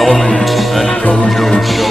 Omid and Kojo show.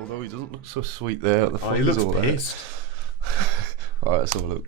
Although he doesn't look so sweet there. The He looks pissed. Alright, let's have a look.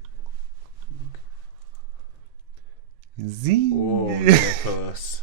Zing. Oh, Nicholas.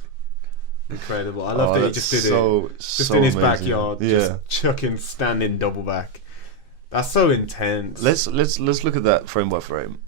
Incredible. I love that he just did it. Just in his amazing. backyard. Yeah. Just chucking standing double back. That's so intense. Let's look at that frame by frame.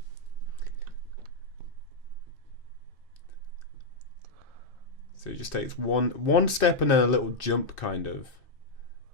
So he just takes one step and then a little jump, kind of,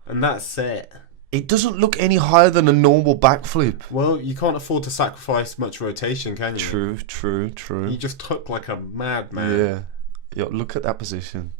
and that's it. It doesn't look any higher than a normal backflip. Well, you can't afford to sacrifice much rotation, can you? True. He just took like a madman. Yeah. Look at that position.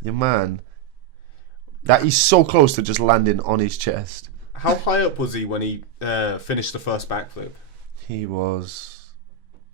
Your man. That is so close to just landing on his chest. How high up was he when he finished the first backflip? He was...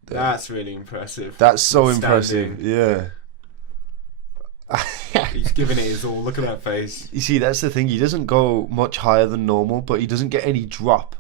That's really impressive. That's so Standing. impressive. Yeah. He's giving it his all. Look at that face. You see, that's the thing. He doesn't go much higher than normal, but he doesn't get any drop.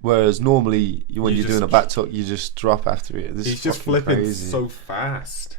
Whereas normally, when you're doing a back tuck, you just drop after it. He's just flipping so fast.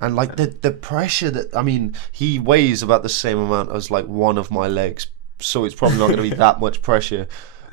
And like the pressure that, I mean, he weighs about the same amount as like one of my legs, so it's probably not going to be that much pressure.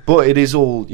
But it is all,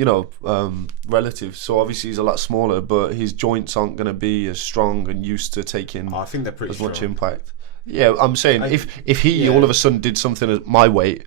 relative. So obviously he's a lot smaller, but his joints aren't going to be as strong and used to taking I think they're pretty as much strong. impact. Yeah, I'm saying if he all of a sudden did something at my weight,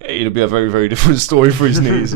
it'd be a very, very different story for his knees.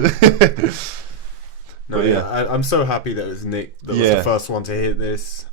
I'm so happy that it was Nick that was the first one to hit this.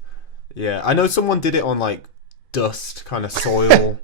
Yeah, I know someone did it on like dust, kind of soil,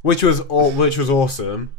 which was awesome.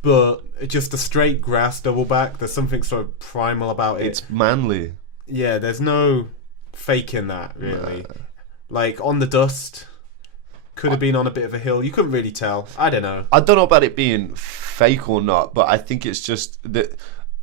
But just a straight grass double back, there's something so primal about it. It's manly. Yeah, there's no faking that really. Nah. Like on the dust, could have been on a bit of a hill. You couldn't really tell. I don't know. I don't know about it being fake or not, but I think it's just that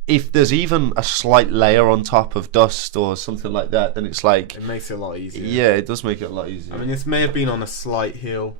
if there's even a slight layer on top of dust or something like that, then it's like... It makes it a lot easier. Yeah, it does make it a lot easier. I mean, this may have been on a slight hill,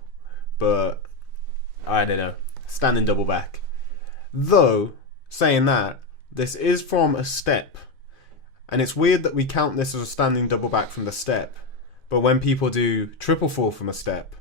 but I don't know. Standing double back. Though, saying that, this is from a step. And it's weird that we count this as a standing double back from the step. But when people do triple fall from a step,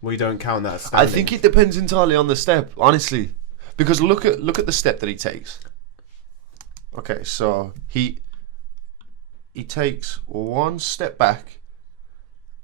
we don't count that as standing. I think it depends entirely on the step, honestly. Because look at the step that he takes. Okay, so he takes one step back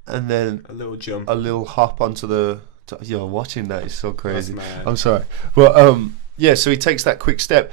and then a little jump, a little hop onto the... Yo, watching that is so crazy. That's mad. I'm sorry. But yeah, so he takes that quick step.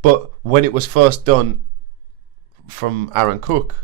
But when it was first done from Aaron Cook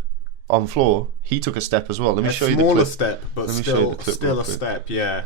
on floor, he took a step as well. Let me show you the clip. A smaller step, but still a step, yeah.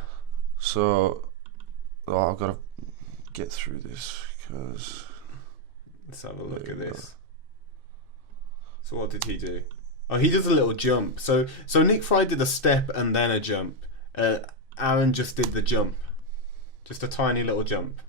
So, I've got to get through this because... Let's have a look at this. So what did he do? Oh, he does a little jump. So Nick Fry did a step and then a jump. Aaron just did the jump. Just a tiny little jump.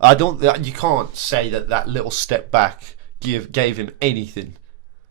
You can't say that little step back gave him anything.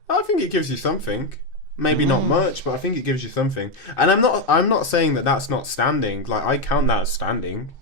I think it gives you something. Maybe not much, but I think it gives you something. And I'm not saying that that's not standing. Like, I count that as standing.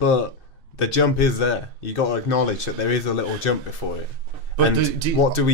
But the jump is there. You got to acknowledge that there is a little jump before it. But and what are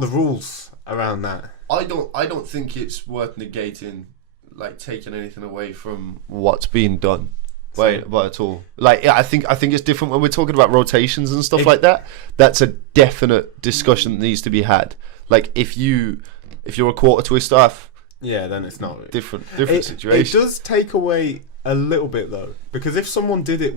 the rules around that? I don't think it's worth negating, like taking anything away from what's being done. But at all. Like, yeah, I think it's different when we're talking about rotations and stuff like that. That's a definite discussion that needs to be had. Like, if you're a quarter twist off, yeah, then it's not different situation. It does take away a little bit though, because if someone did it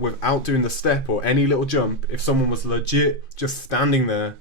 without doing the step or any little jump, if someone was legit just standing there,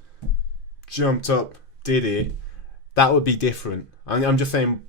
jumped up, did it, that would be different. I'm just saying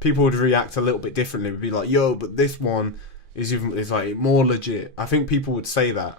people would react a little bit differently. Would be like, yo, but this one is like more legit. I think people would say that.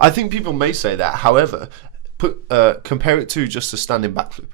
I think people may say that. However, compare it to just a standing backflip.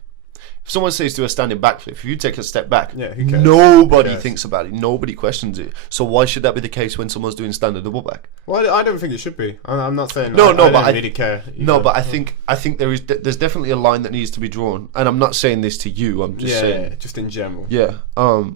If someone says do a standing backflip, if you take a step back, who cares? Nobody thinks about it. Nobody questions it. So why should that be the case when someone's doing standing double back? Well, I don't think it should be. I'm not saying I don't really care. No, but I think there's definitely a line that needs to be drawn, and I'm not saying this to you. I'm just saying, just in general. Yeah,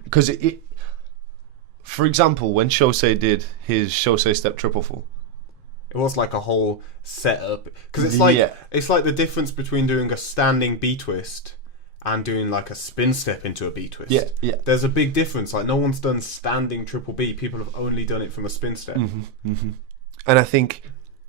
because it. For example, when Shosei did his Shosei step triple fall, It was like a whole setup because it's like it's like the difference between doing a standing B twist and doing like a spin step into a B twist. Yeah. There's a big difference. Like no one's done standing triple B. People have only done it from a spin step. And I think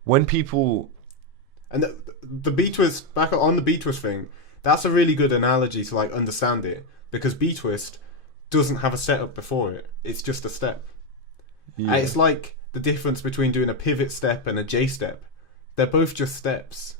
when people and the B twist back on the B twist thing, that's a really good analogy to like understand it because B twist doesn't have a setup before it. It's just a step. Yeah. It's like the difference between doing a pivot step and a J step. They're both just steps,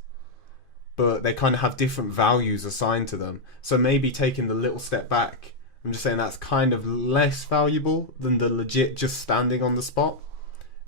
but they kind of have different values assigned to them. So maybe taking the little step back, I'm just saying that's kind of less valuable than the legit just standing on the spot,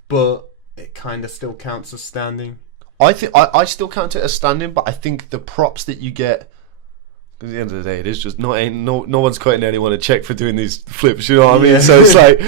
but it kind of still counts as standing. I think I still count it as standing, but I think the props that you get. At the end of the day, it is just no one's cutting anyone a check for doing these flips. You know what I mean? So it's like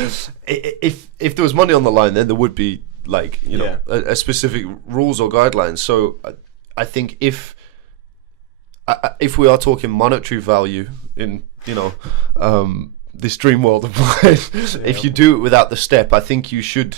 if there was money on the line, then there would be like a specific rules or guidelines. So I think if we are talking monetary value in this dream world of mine, if you do it without the step, I think you should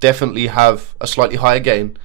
definitely have a slightly higher gain,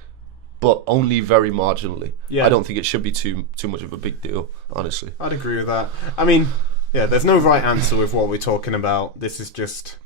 but only very marginally. Yeah. I don't think it should be too much of a big deal, honestly. I'd agree with that. I mean, yeah, there's no right answer with what we're talking about. We're just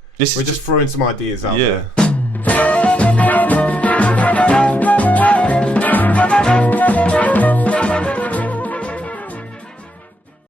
throwing some ideas out there.